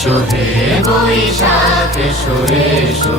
এসো হে বৈশাখ এসো এসো,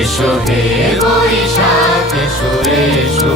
এসো হে বৈশাখ এসো এসো।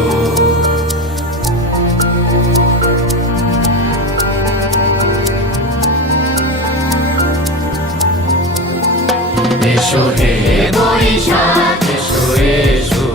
এসো হে বৈশাখ এসো এসো,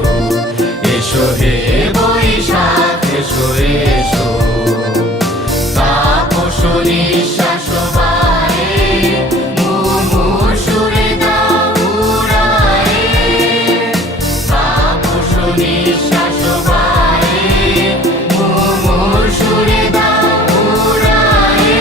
এসো হে বৈশাখ এসো এসো। তাপস নিঃশ্বাস বায়ে মুমুর সুরে দাও উড়ায়ে, তাপস নিঃশ্বাস বায়ে মুমুর সুরে দাও উড়ায়ে।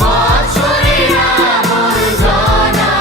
বছরের আবর্জনা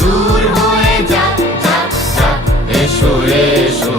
দূর হয়ে যাক যাক যাক। এসো এসো,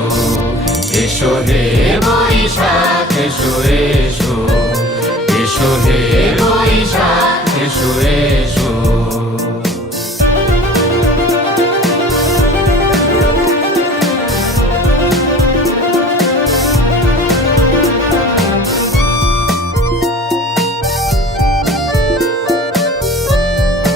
এসো হে বৈশাখ এসো এসো, এসো হে বৈশাখ এসো এসো।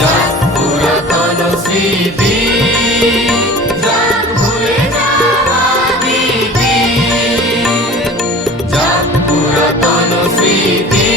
যাক পুরাতন স্মৃতি, যাক ভুলে যাওয়া দিদি, যাক পুরাতন স্মৃতি,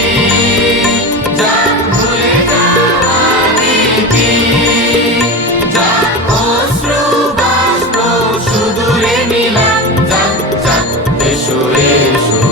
যাক ভুলে যাওয়া দিদি, যাক অশ্রু বাষ্প সুদূরে মিলান যাক যাক। এসো এসো,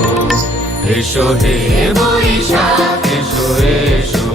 এসো হে বৈশাখ এসো এসো,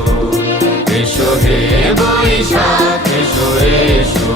এসো হে বৈশাখ এসো এসো।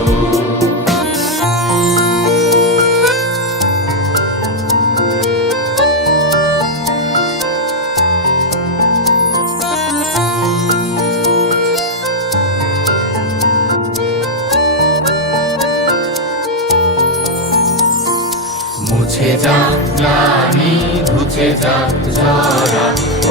মুছে যাক গ্লানি ঘুচে যাক জরা,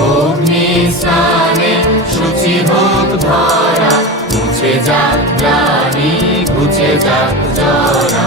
অগ্নি স্নানে শুচি হোক ধরা। মুছে যাক গ্লানি ঘুচে যাক জরা,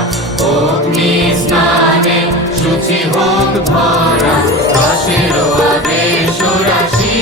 অগ্নি স্নানে শুচি হোক ধরা। রসের আবেশ রাশি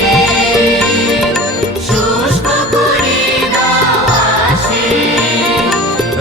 শুষ্ক করে দাও আসি,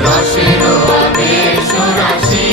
রসের আবেশ রাশি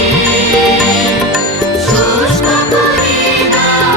শুষ্ক করে দাও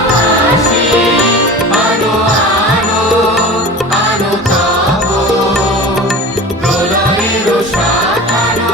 আসি। আনো আনো আনো তব প্রলয়ের সাথ, আনো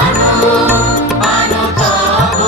আনো আনো তব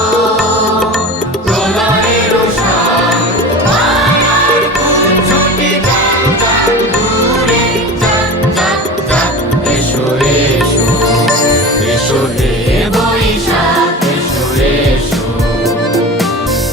প্রলয়ের সাথ। মায়ার কুঞ্জটি যাক যাক দূরে যাক যাক যাক। এসো এসো, এসো হে বৈশাখ এসো এসো।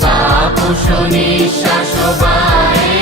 তাপস নিঃশ্বাস বায়ে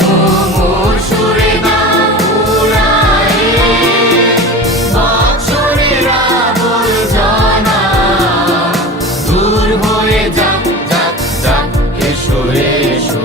মুমুর সুরে দাও উড়ায়ে। বছরের আবর্জনা দূর হয়ে যাক যাক যাক। এসো এসো,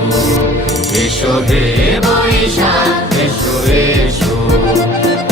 এসো হে বৈশাখ এসো এসো,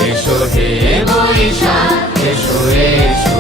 এসো হে বৈশাখ এসো এসো।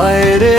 আয় রে